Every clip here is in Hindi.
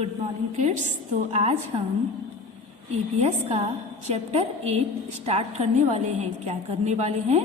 Good morning kids. तो आज हम ईवीएस का चैप्टर 8 स्टार्ट करने वाले हैं। क्या करने वाले हैं?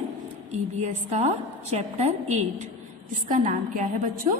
ईवीएस का चैप्टर 8 जिसका नाम क्या है बच्चों?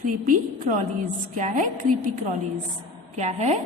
क्रीपी क्रॉलीज। क्या है? क्रीपी क्रॉलीज। क्या है?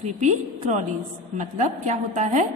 क्रीपी क्रॉलीज मतलब क्या होता है?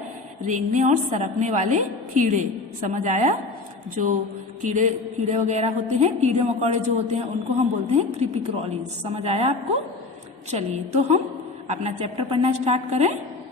रेंगने और सरकने वाले कीड़े। समझ आया? जो कीड़े वगैरह होते हैं, कीड़े मकोड़े जो होते हैं, उनको हम बोलते हैं क्रीपी क्रॉलीज। समझ आया आपको? चलिए तो हम अपना चैप्टर पढ़ना स्टार्ट करें।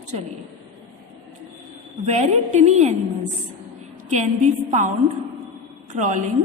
चलिए। Very टिनी animals can be found crawling,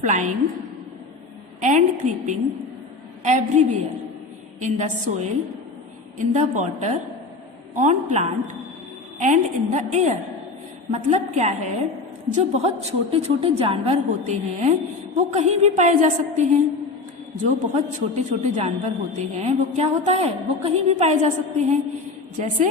flying and creeping everywhere in the soil, in the water, on plant and in the air। मतलब क्या है? जो बहुत छोटे छोटे जानवर होते हैं वो कहीं भी पाए जा सकते हैं। जो बहुत छोटे छोटे जानवर होते हैं वो क्या होता है? वो कहीं भी पाए जा सकते हैं। जैसे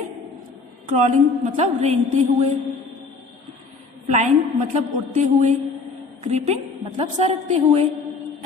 क्रॉलिंग मतलब रेंगते हुए, फ्लाइंग मतलब उड़ते हुए, क्रीपिंग मतलब सरकते हुए,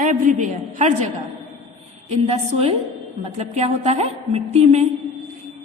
एवरीवेयर हर जगह, इन द सोइल मतलब क्या होता है? मिट्टी में,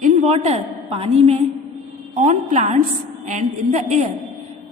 इन वाटर पानी में, on plants and in the air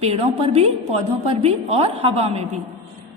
पेड़ों पर भी, पौधों पर भी और हवा में भी।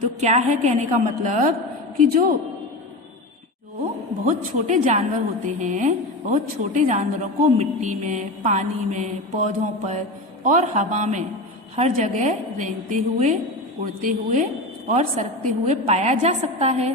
तो क्या है कहने का मतलब कि जो बहुत छोटे जानवर होते हैं, बहुत छोटे जानवरों को मिट्टी में, पानी में, पौधों पर और हवा में हर जगह रेंगते हुए, उड़ते हुए और सरकते हुए पाया जा सकता है।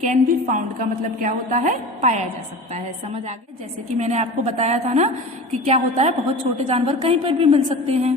कैन बी फाउंड का मतलब क्या होता है? पाया जा सकता है। समझ आ गया? जैसे कि मैंने आपको बताया था ना कि क्या होता है, बहुत छोटे जानवर कहीं पर भी मिल सकते हैं,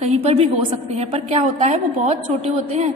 कहीं पर भी हो सकते हैं, पर क्या होता है वो बहुत छोटे होते हैं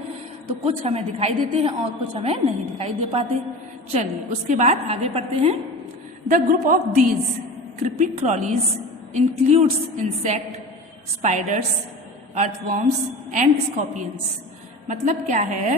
तो कुछ हमें दिखाई देते हैं और कुछ हमें नहीं दिखाई दे पाते। चलिए उसके बाद आगे पढ़ते हैं। The group of these creepy crawlies includes insect, spiders, earthworms and scorpions. मतलब क्या है?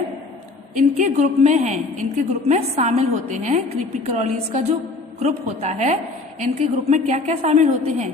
इनके ग्रुप में हैं, इनके ग्रुप में शामिल होते हैं। क्रीपी क्रॉलीज का जो ग्रुप होता है, इनके ग्रुप में क्या क्या शामिल होते हैं?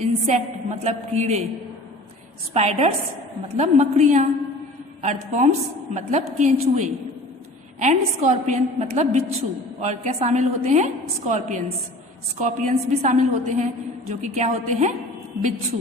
इंसेक्ट मतलब कीड़े, स्पाइडर्स मतलब मकड़ियां, अर्थवर्म्स मतलब केंचुए एंड स्कॉर्पियन मतलब बिच्छू। और क्या शामिल होते हैं? स्कॉर्पियंस। स्कॉर्पियंस भी शामिल होते हैं जो कि क्या होते हैं? बिच्छू।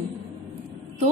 तो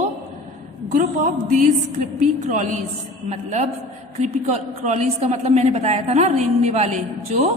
ग्रुप ऑफ दीज क्रीपी क्रॉलीज मतलब क्रीपी क्रॉलीज का मतलब मैंने बताया था ना, रेंगने वाले, जो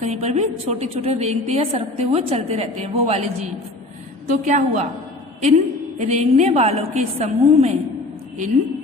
कहीं पर भी छोटे छोटे रेंगते या सरकते हुए चलते रहते हैं, वो वाले जीव। तो क्या हुआ? इन रेंगने वालों के समूह में, इन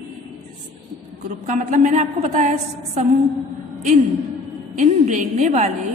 ग्रुप का मतलब मैंने आपको बताया समूह, इन रेंगने वाले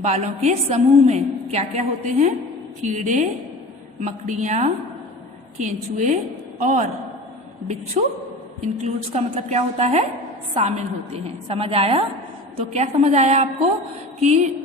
बालों के समूह में क्या क्या होते हैं? कीड़े, मकड़ियां, केंचुए और बिच्छू। इंक्लूड्स का मतलब क्या होता है? शामिल होते हैं। समझ आया? तो क्या समझ आया आपको कि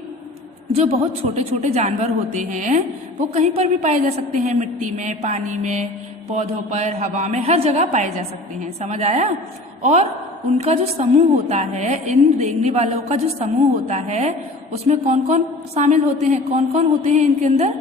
जो बहुत छोटे छोटे जानवर होते हैं वो कहीं पर भी पाए जा सकते हैं, मिट्टी में, पानी में, पौधों पर, हवा में, हर जगह पाए जा सकते हैं। समझ आया? और उनका जो समूह होता है, इन रेंगने वालों का जो समूह होता है, उसमें कौन कौन शामिल होते हैं? कौन कौन होते हैं इनके अंदर?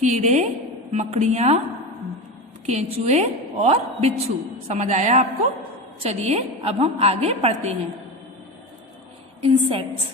कीड़े, मकड़ियां, केंचुए और बिच्छू। समझ आया आपको? चलिए अब हम आगे पढ़ते हैं। इंसेक्ट्स।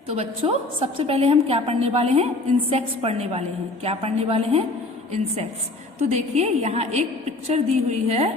तो बच्चों सबसे पहले हम क्या पढ़ने वाले हैं? इंसेक्ट्स पढ़ने वाले हैं। क्या पढ़ने वाले हैं? इंसेक्ट्स। तो देखिए यहाँ एक पिक्चर दी हुई है।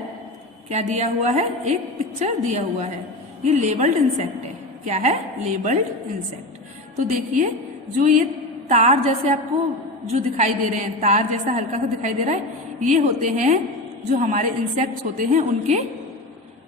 क्या दिया हुआ है? एक पिक्चर दिया हुआ है। ये लेबल्ड इंसेक्ट है। क्या है? Labelled insect. तो देखिए जो ये तार जैसे आपको जो दिखाई दे रहे हैं, तार जैसा हल्का सा दिखाई दे रहा है, ये होते हैं जो हमारे इंसेक्ट्स होते हैं, उनके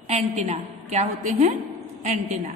एंटीना। क्या होते हैं? एंटीना।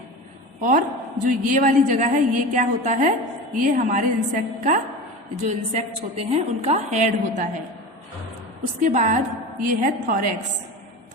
और जो ये वाली जगह है, ये क्या होता है? ये हमारे इंसेक्ट का, जो इंसेक्ट्स होते हैं उनका हेड होता है। उसके बाद ये है थोरैक्स।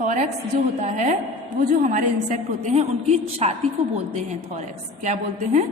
थोरैक्स जो होता है वो जो हमारे इंसेक्ट होते हैं उनकी छाती को बोलते हैं थोरैक्स। क्या बोलते हैं?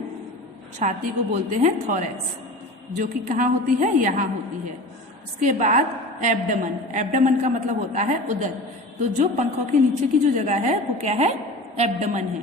छाती को बोलते हैं थोरैक्स, जो कि कहाँ होती है? यहाँ होती है। उसके बाद एब्डमन। एब्डमन का मतलब होता है उदर। तो जो पंखों के नीचे की जो जगह है वो क्या है? एब्डमन है।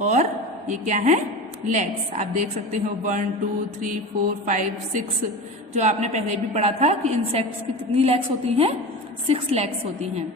और ये क्या है? लेग्स। आप देख सकते हो 1 2 3 4 5 6, जो आपने पहले भी पढ़ा था कि इंसेक्ट्स की कितनी लेग्स होती हैं? 6 लेग्स होती हैं।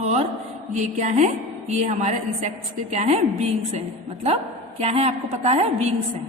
और ये क्या है? ये हमारे इंसेक्ट्स के क्या है? विंग्स हैं। मतलब क्या है आपको पता है? विंग्स हैं।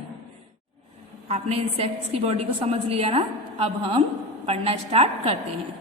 आपने इंसेक्ट्स की बॉडी को समझ लिया ना। अब हम पढ़ना स्टार्ट करते हैं।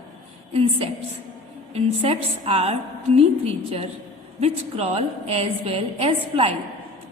Insects are tiny creature which crawl as well as fly.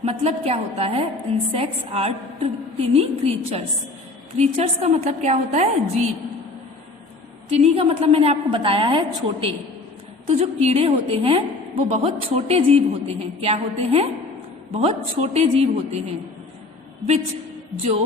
मतलब क्या होता है? Insects are tiny creatures. Creatures का मतलब क्या होता है? जीव। टिनी का मतलब मैंने आपको बताया है छोटे। तो जो कीड़े होते हैं वो बहुत छोटे जीव होते हैं। क्या होते हैं? बहुत छोटे जीव होते हैं। विच, जो,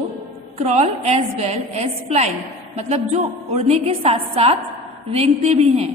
crawl as well as fly, मतलब जो उड़ने के साथ साथ रेंगते भी हैं।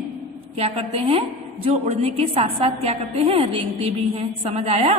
क्या करते हैं? जो उड़ने के साथ साथ क्या करते हैं? रेंगते भी हैं। समझ आया?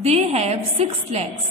They have 6 legs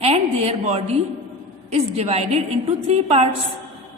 and their body is divided into 3 parts।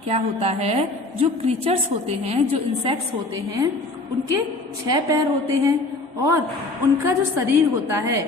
क्या होता है? जो क्रीचर्स होते हैं, जो इंसेक्ट्स होते हैं, उनके 6 पैर होते हैं और उनका जो शरीर होता है,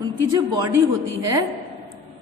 उनकी जो बॉडी होती है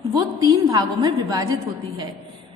वो 3 भागों में विभाजित होती है।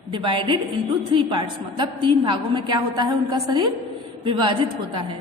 डिवाइडेड इंटू 3 parts मतलब 3 भागों में क्या होता है? उनका शरीर विभाजित होता है,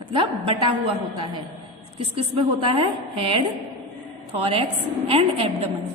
मतलब बटा हुआ होता है। किस किस में होता है? Head, thorax and abdomen.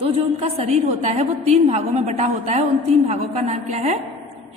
तो जो उनका शरीर होता है वो 3 भागों में बटा होता है। उन 3 भागों का नाम क्या है?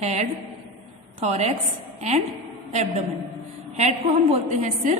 Head, thorax and abdomen. Head को हम बोलते हैं सिर,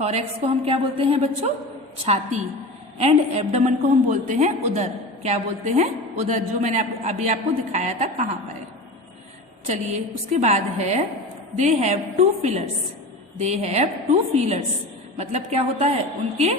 थोरैक्स को हम क्या बोलते हैं बच्चों? छाती, एंड एब्डोमेन को हम बोलते हैं उदर। क्या बोलते हैं? उदर, जो मैंने अभी आपको दिखाया था कहाँ पर है। चलिए उसके बाद है they have 2 feelers। They have 2 feelers मतलब क्या होता है? उनके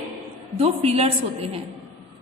2 feelers होते हैं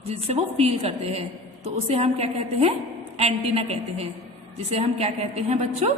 जिससे वो फील करते हैं। तो उसे हम क्या कहते हैं? एंटीना कहते हैं। जिसे हम क्या कहते हैं बच्चों?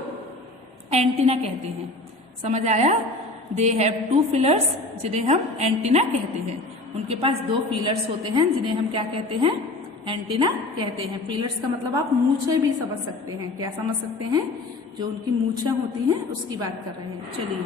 एंटीना कहते हैं। समझ आया? दे हैव 2 feelers जिन्हें हम एंटीना कहते हैं। उनके पास 2 feelers होते हैं जिन्हें हम क्या कहते हैं? एंटीना कहते हैं। feelers का मतलब आप मूछें भी समझ सकते हैं। क्या समझ सकते हैं? जो उनकी मूछें होती हैं उसकी बात कर रहे हैं। चलिए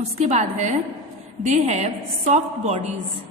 उसके बाद है they have soft bodies.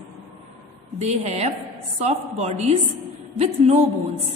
They have soft bodies with no bones.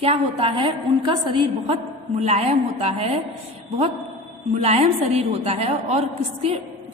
क्या होता है? उनका शरीर बहुत मुलायम होता है, बहुत मुलायम शरीर होता है। और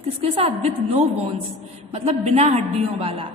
किसके साथ? विथ नो बोन्स मतलब बिना हड्डियों वाला।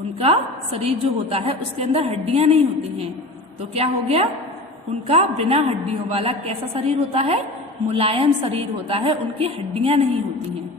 उनका शरीर जो होता है उसके अंदर हड्डियां नहीं होती हैं। तो क्या हो गया? उनका बिना हड्डियों वाला कैसा शरीर होता है? मुलायम शरीर होता है। उनकी हड्डियां नहीं होती हैं।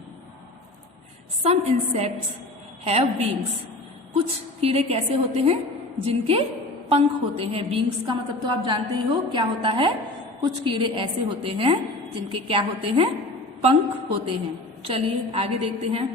Some insects have wings. कुछ कीड़े कैसे होते हैं? जिनके पंख होते हैं। विंग्स का मतलब तो आप जानते ही हो क्या होता है। कुछ कीड़े ऐसे होते हैं जिनके क्या होते हैं? पंख होते हैं। चलिए आगे देखते हैं।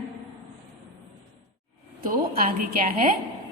तो आगे क्या है?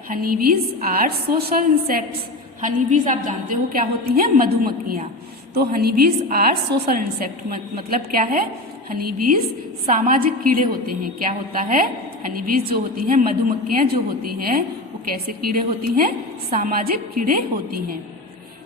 Honeybees are social insects. Honeybees आप जानते हो क्या होती हैं? मधुमक्खियां। तो हनीबीज आर सोशल इंसेक्ट मतलब क्या है? हनीबीज सामाजिक कीड़े होते हैं। क्या होता है? हनीबीज जो होती हैं, मधुमक्खियां जो होती हैं, वो कैसे कीड़े होती हैं? सामाजिक कीड़े होती हैं।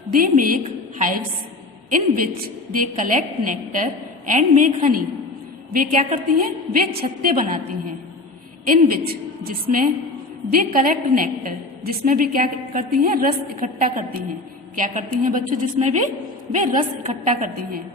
They make hives in which they collect nectar and make honey. वे क्या करती हैं? वे छत्ते बनाती हैं। इन विच जिसमें, दे कलेक्ट नेक्टर जिसमें भी क्या करती हैं? रस इकट्ठा करती हैं। क्या करती हैं बच्चों? जिसमें भी वे रस इकट्ठा करती हैं।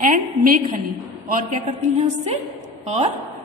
एंड मेक हनी और क्या करती हैं उससे? और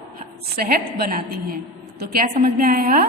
शहद बनाती हैं। तो क्या समझ में आया?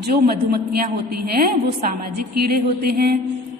जो मधुमक्खियां होती हैं वो सामाजिक कीड़े होते हैं।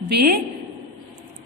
वे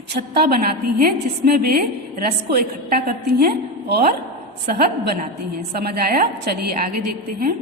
छत्ता बनाती हैं जिसमें वे रस को इकट्ठा करती हैं और शहद बनाती हैं। समझ आया? चलिए आगे देखते हैं।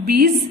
बीज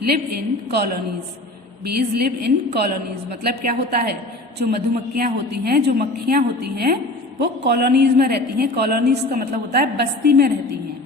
लिव इन कॉलोनीज। बीज लिव इन कॉलोनीज मतलब क्या होता है? जो मधुमक्खियां होती हैं, जो मक्खियां होती हैं, वो कॉलोनीज में रहती हैं। कॉलोनीज का मतलब होता है बस्ती में रहती हैं।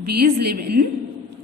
बीज लिव इन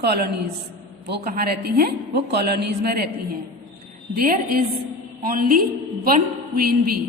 कॉलोनीज, वो कहाँ रहती हैं? वो कॉलोनीज में रहती हैं। There is only 1 queen bee.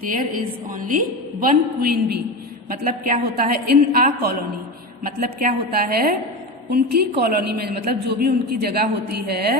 There is only 1 queen bee मतलब क्या होता है? इन आ कॉलोनी मतलब क्या होता है? उनकी कॉलोनी में, मतलब जो भी उनकी जगह होती है,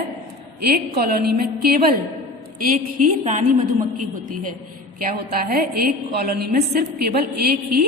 एक कॉलोनी में केवल एक ही रानी मधुमक्खी होती है। क्या होता है? एक कॉलोनी में सिर्फ केवल एक ही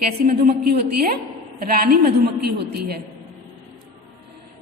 कैसी मधुमक्खी होती है? रानी मधुमक्खी होती है।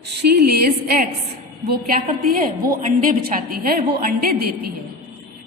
शी लेज एग्स, वो क्या करती है? वो अंडे बिछाती है, वो अंडे देती है।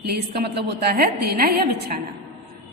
लेज का मतलब होता है देना या बिछाना।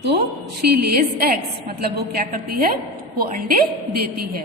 तो शी लेज एग्स मतलब वो क्या करती है? वो अंडे देती है।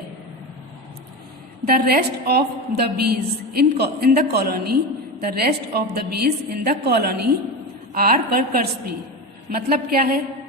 The rest of the bees in the colony the rest of the bees in the colony are workers bee. मतलब क्या है,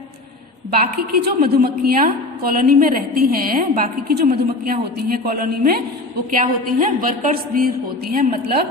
बाकी की जो मधुमक्खियां कॉलोनी में रहती हैं, बाकी की जो मधुमक्खियां होती हैं कॉलोनी में, वो क्या होती हैं, वर्कर्स बी होती हैं। मतलब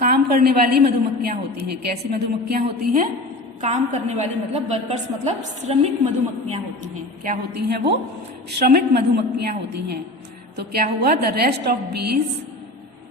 काम करने वाली मधुमक्खियां होती हैं। कैसी मधुमक्खियां होती हैं, काम करने वाली, मतलब वर्कर्स मतलब श्रमिक मधुमक्खियां होती हैं। क्या होती हैं वो, श्रमिक मधुमक्खियां होती हैं। तो क्या हुआ, the rest of bees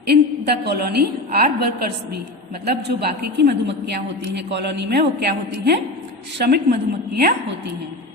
in the colony are workers bee. मतलब जो बाकी की मधुमक्खियां होती हैं कॉलोनी में, वो क्या होती हैं, श्रमिक मधुमक्खियां होती हैं।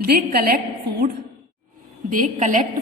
They collect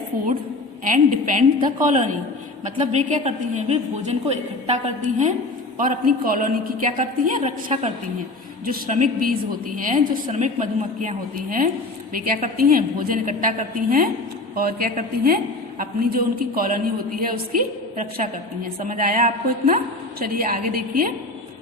food and defend the colony. मतलब वे क्या करती हैं, वे भोजन को इकट्ठा करती हैं और अपनी कॉलोनी की क्या करती हैं, रक्षा करती हैं। जो श्रमिक बीज होती हैं, जो श्रमिक मधुमक्खियां होती हैं, वे क्या करती हैं, भोजन इकट्ठा करती हैं और क्या करती हैं, अपनी जो उनकी कॉलोनी होती है उसकी रक्षा करती हैं। समझ आया आपको इतना? चलिए आगे देखिए।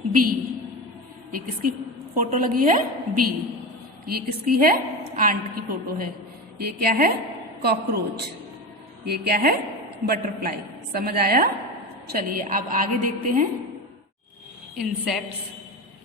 बी, ये किसकी फोटो लगी है, बी। ये किसकी है, आंट की फोटो है। ये क्या है, कॉकरोच। ये क्या है, बटरफ्लाई। समझ आया? चलिए अब आगे देखते हैं। Insects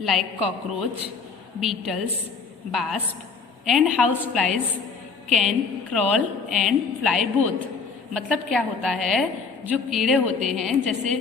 like cockroach, beetles, wasp and house flies can crawl and fly both. मतलब क्या होता है, जो कीड़े होते हैं जैसे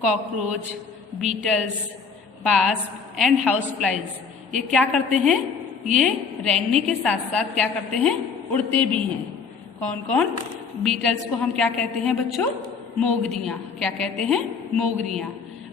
cockroach, beetles, wasp and house flies, ये क्या करते हैं, ये रेंगने के साथ साथ क्या करते हैं, उड़ते भी हैं। कौन कौन, बीटल्स को हम क्या कहते हैं बच्चों, मोगरियां। क्या कहते हैं, मोगरियां।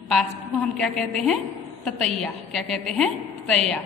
वास्प को हम क्या कहते हैं, ततैया। क्या कहते हैं, ततैया।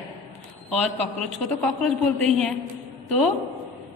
और कॉकरोच को तो कॉकरोच बोलते ही हैं। तो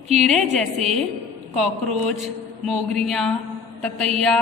कीड़े जैसे कॉकरोच, मोगरियां, ततैया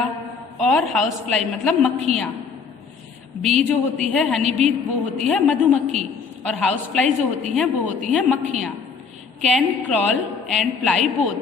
और हाउस फ्लाई मतलब मक्खियां। बी जो होती है, हनी बी, वो होती है मधुमक्खी, और हाउस फ्लाई जो होती हैं वो होती हैं मक्खियां। Can crawl and fly both,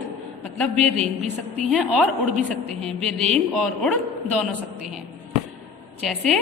मतलब वे रेंग भी सकती हैं और उड़ भी सकते हैं। वे रेंग और उड़ दोनों सकते हैं। जैसे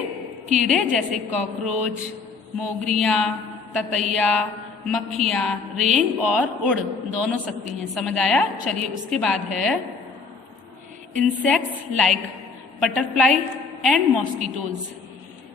कीड़े जैसे कॉकरोच, मोगरियां, ततैया, मक्खियां रेंग और उड़ दोनों सकती हैं। समझ आया? चलिए उसके बाद है insects like butterfly and mosquitoes.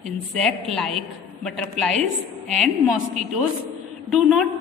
Insect like butterflies and mosquitoes do not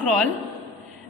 crawl,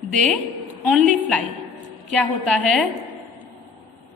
they only fly. क्या होता है,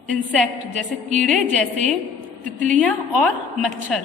इंसेक्ट जैसे कीड़े जैसे तितलियां और मच्छर,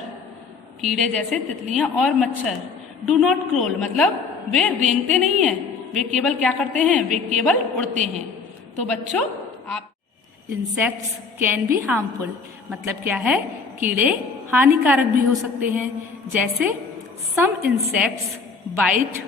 कीड़े जैसे तितलियां और मच्छर, डू नॉट क्रॉल मतलब वे रेंगते नहीं हैं, वे केवल क्या करते हैं, वे केवल उड़ते हैं। तो बच्चों आप, इंसेक्ट्स कैन बी हार्मफुल मतलब क्या है, कीड़े हानिकारक भी हो सकते हैं। जैसे सम इंसेक्ट्स बाइट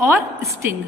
और स्टिंग।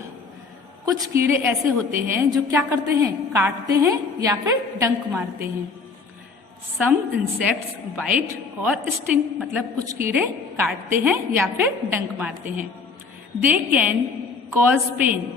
कुछ कीड़े ऐसे होते हैं जो क्या करते हैं, काटते हैं या फिर डंक मारते हैं। सम इंसेक्ट्स बाइट और स्टिंग मतलब कुछ कीड़े काटते हैं या फिर डंक मारते हैं। दे कैन कॉज पेन,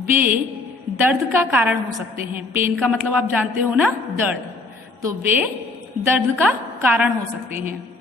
वे दर्द का कारण हो सकते हैं। पेन का मतलब आप जानते हो ना, दर्द, तो वे दर्द का कारण हो सकते हैं।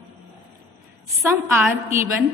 Some are even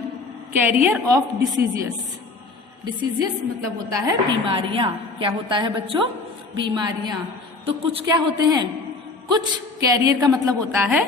carrier of diseases. Diseases मतलब होता है बीमारियां। क्या होता है बच्चों, बीमारियां। तो कुछ क्या होते हैं, कुछ कैरियर का मतलब होता है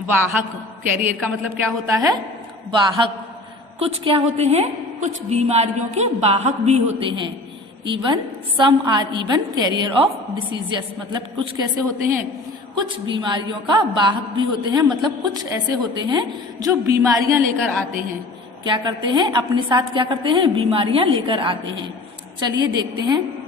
वाहक। कैरियर का मतलब क्या होता है, वाहक। कुछ क्या होते हैं, कुछ बीमारियों के वाहक भी होते हैं। Even some are even carrier of diseases मतलब कुछ कैसे होते हैं, कुछ बीमारियों का वाहक भी होते हैं। मतलब कुछ ऐसे होते हैं जो बीमारियां लेकर आते हैं। क्या करते हैं, अपने साथ क्या करते हैं, बीमारियां लेकर आते हैं। चलिए देखते हैं।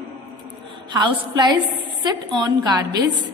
House flies sit on garbage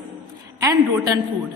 and rotten food.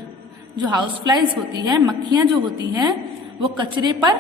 जो हाउस फ्लाइज होती है, मक्खियां जो होती हैं, वो कचरे पर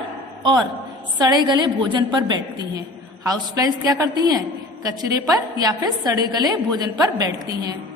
और सड़े गले भोजन पर बैठती हैं। हाउस फ्लाइज क्या करती हैं, कचरे पर या फिर सड़े गले भोजन पर बैठती हैं।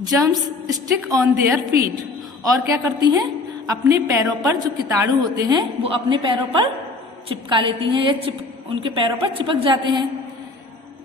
Germs stick on their feet, और क्या करती हैं, अपने पैरों पर जो कीटाणु होते हैं वो अपने पैरों पर चिपका लेती हैं या उनके पैरों पर चिपक जाते हैं।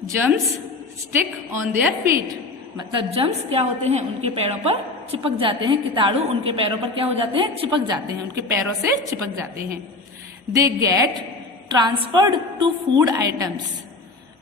Germs stick on their feet मतलब जर्म्स क्या होते हैं, उनके पैरों पर चिपक जाते हैं। कीटाणु उनके पैरों पर क्या हो जाते हैं, चिपक जाते हैं, उनके पैरों से चिपक जाते हैं। They get transferred to food items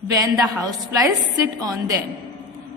when the house flies sit on them.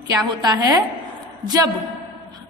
क्या होता है, जब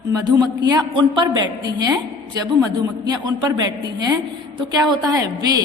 मधुमक्खियां उन पर बैठती हैं, जब मधुमक्खियां उन पर बैठती हैं तो क्या होता है, वे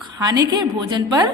खाने के भोजन पर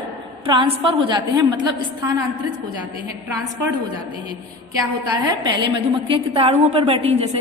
ट्रांसफर हो जाते हैं, मतलब स्थानांतरित हो जाते हैं, ट्रांसफर्ड हो जाते हैं। क्या होता है, पहले मधुमक्खियां कीटाणुओं पर बैठी, जैसे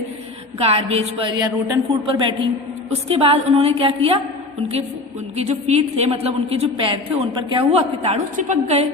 गार्बेज पर या रोटन फूड पर बैठी, उसके बाद उन्होंने क्या किया, उनके जो फीट थे, मतलब उनके जो पैर थे, उन पर क्या हुआ, कीटाणु चिपक गए।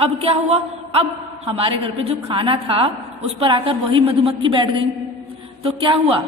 अब क्या हुआ, अब हमारे घर पे जो खाना था उस पर आकर वही मधुमक्खी बैठ गई, तो क्या हुआ,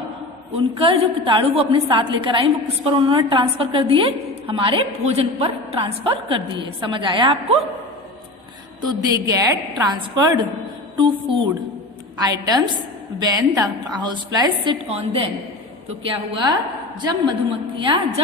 उनका जो कीटाणु वो अपने साथ लेकर आई, वो किस पर उन्होंने ट्रांसफर कर दिए, हमारे भोजन पर ट्रांसफर कर दिए। समझ आया आपको? तो they get transferred to food items when the house flies sit on them. तो क्या हुआ, जब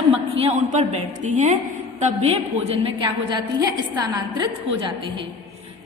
मक्खियां उन पर बैठती हैं तब वे भोजन में क्या हो जाती हैं, स्थानांतरित हो जाते हैं।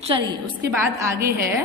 चलिए उसके बाद आगे है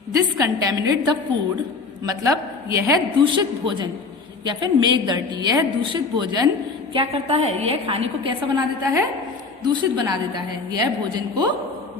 दिस कंटेमिनेट द फूड, मतलब यह दूषित भोजन या फिर मेक डर्टी, यह दूषित भोजन क्या करता है, यह खाने को कैसा बना देता है, दूषित बना देता है, यह भोजन को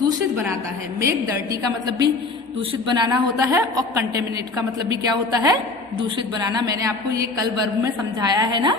दूषित बनाता है। मेक डर्टी का मतलब भी दूषित बनाना होता है और कंटेमिनेट का मतलब भी क्या होता है, दूषित बनाना। मैंने आपको ये कल वर्ब में समझाया है ना।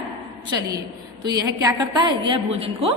चलिए, तो यह क्या करता है, यह भोजन को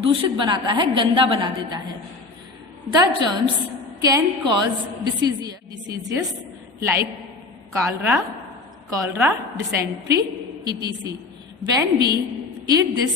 दूषित बनाता है, गंदा बना देता है। The germs can cause diseases like cholera, dysentery, etc. When we eat this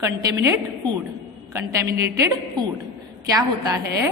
contaminated food, क्या होता है,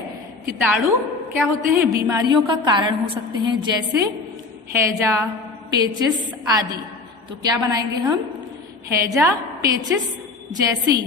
कीटाणु क्या होते हैं, बीमारियों का कारण हो सकते हैं, जैसे हैजा, पेचिस आदि। तो क्या बनाएंगे हम, हैजा, पेचिस जैसी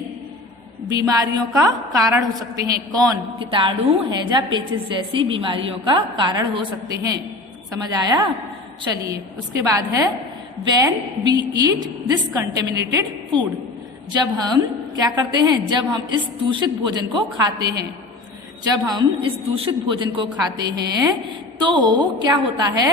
बीमारियों का कारण हो सकते हैं। कौन, कीटाणु हैजा, पेचिस जैसी बीमारियों का कारण हो सकते हैं। समझ आया? चलिए उसके बाद है when we eat this contaminated food, जब हम क्या करते हैं, जब हम इस दूषित भोजन को खाते हैं, जब हम इस दूषित भोजन को खाते हैं तो क्या होता है,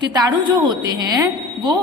कीटाणु जो होते हैं वो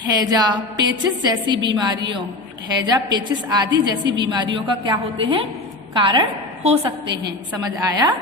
हैजा, पेचिस जैसी बीमारियों, हैजा, पेचिस आदि जैसी बीमारियों का क्या होते हैं, कारण हो सकते हैं। समझ आया?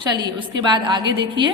चलिए उसके बाद आगे देखिए,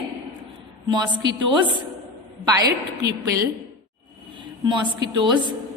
मॉस्किटोज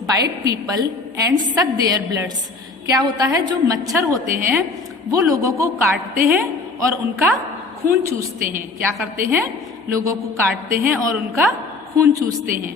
बाइट पीपल एंड सक देयर ब्लड्स। क्या होता है, जो मच्छर होते हैं वो लोगों को काटते हैं और उनका खून चूसते हैं। क्या करते हैं, लोगों को काटते हैं और उनका खून चूसते हैं।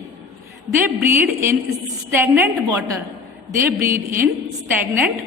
दे ब्रीड इन स्टैग्नेंट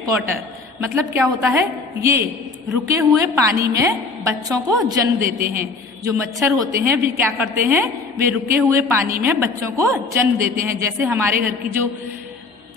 वाटर, मतलब क्या होता है, ये रुके हुए पानी में बच्चों को जन्म देते हैं। जो मच्छर होते हैं वे क्या करते हैं, वे रुके हुए पानी में बच्चों को जन्म देते हैं। जैसे हमारे घर की जो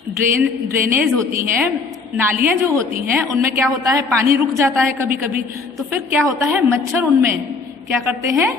ड्रेनेज होती हैं, नालियां जो होती हैं, उनमें क्या होता है, पानी रुक जाता है कभी कभी, तो फिर क्या होता है, मच्छर उनमें क्या करते हैं,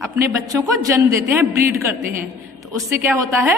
अपने बच्चों को जन्म देते हैं, ब्रीड करते हैं। तो उससे क्या होता है,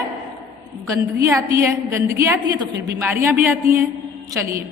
गंदगी आती है तो फिर बीमारियां भी आती हैं। चलिए,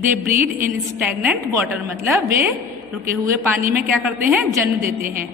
दे ब्रीड इन स्टैग्नेंट वाटर, मतलब वे रुके हुए पानी में क्या करते हैं, जन्म देते हैं।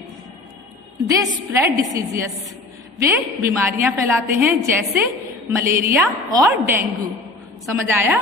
दे स्प्रेड डिसीजेस, वे बीमारियां फैलाते हैं, जैसे मलेरिया और डेंगू। समझ आया?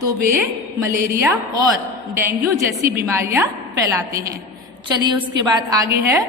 तो वे मलेरिया और डेंगू जैसी बीमारियां फैलाते हैं। चलिए उसके बाद आगे है,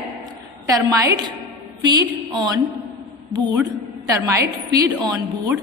termite feed on would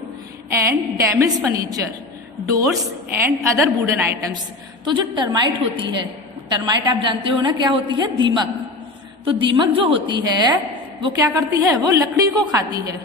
and damage furniture, doors and other wooden items. तो जो टर्माइट होती है, टर्माइट आप जानते हो ना क्या होती है, दीमक। तो दीमक जो होती है वो क्या करती है, वो लकड़ी को खाती है,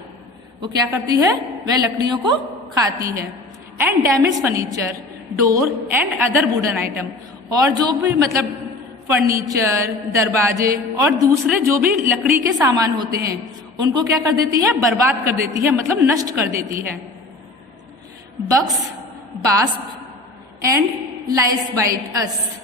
वो क्या करती है, वह लकड़ियों को खाती है। And damage furniture, door and other wooden item, और जो भी मतलब फर्नीचर, दरवाजे और दूसरे जो भी लकड़ी के सामान होते हैं उनको क्या कर देती है, बर्बाद कर देती है, मतलब नष्ट कर देती है। Bugs, wasp and lice bite us,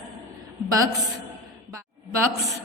bugs,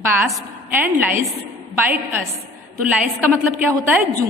wasp and lice bite us. तो लाइस का मतलब क्या होता है, जू।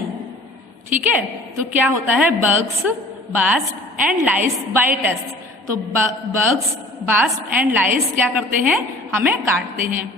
ठीक है, तो क्या होता है, bugs, wasp and lice bite us. तो बग्स, बास्प एंड लाइस क्या करते हैं, हमें काटते हैं।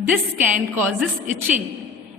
This can causes etching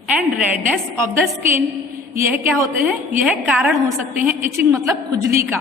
and redness of the skin, यह क्या होते हैं, यह कारण हो सकते हैं, इचिंग मतलब खुजली का,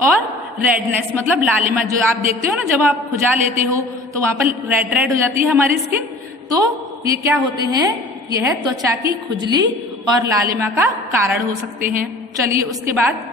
और रेडनेस मतलब लालिमा, जो आप देखते हो ना जब आप खुजा लेते हो तो वहां पर रेड रेड हो जाती है हमारी स्किन, तो ये क्या होते हैं, यह त्वचा की खुजली और लालिमा का कारण हो सकते हैं। चलिए उसके बाद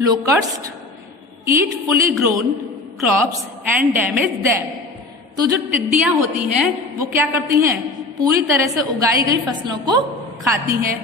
locust eat fully grown crops and damage them. तो जो टिड्डियां होती हैं वो क्या करती हैं, पूरी तरह से उगाई गई फसलों को खाती हैं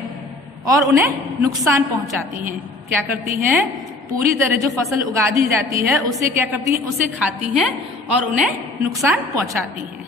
और उन्हें नुकसान पहुंचाती हैं। क्या करती हैं, पूरी तरह जो फसल उगा दी जाती है उसे क्या करती हैं, उसे खाती हैं और उन्हें नुकसान पहुंचाती हैं।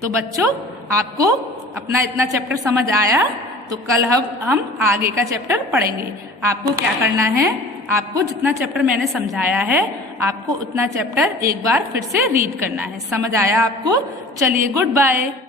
तो बच्चों आपको अपना इतना चैप्टर समझ आया, तो कल हम आगे का चैप्टर पढ़ेंगे। आपको क्या करना है, आपको जितना चैप्टर मैंने समझाया है आपको उतना चैप्टर एक बार फिर से रीड करना है। समझ आया आपको? चलिए गुड बाय।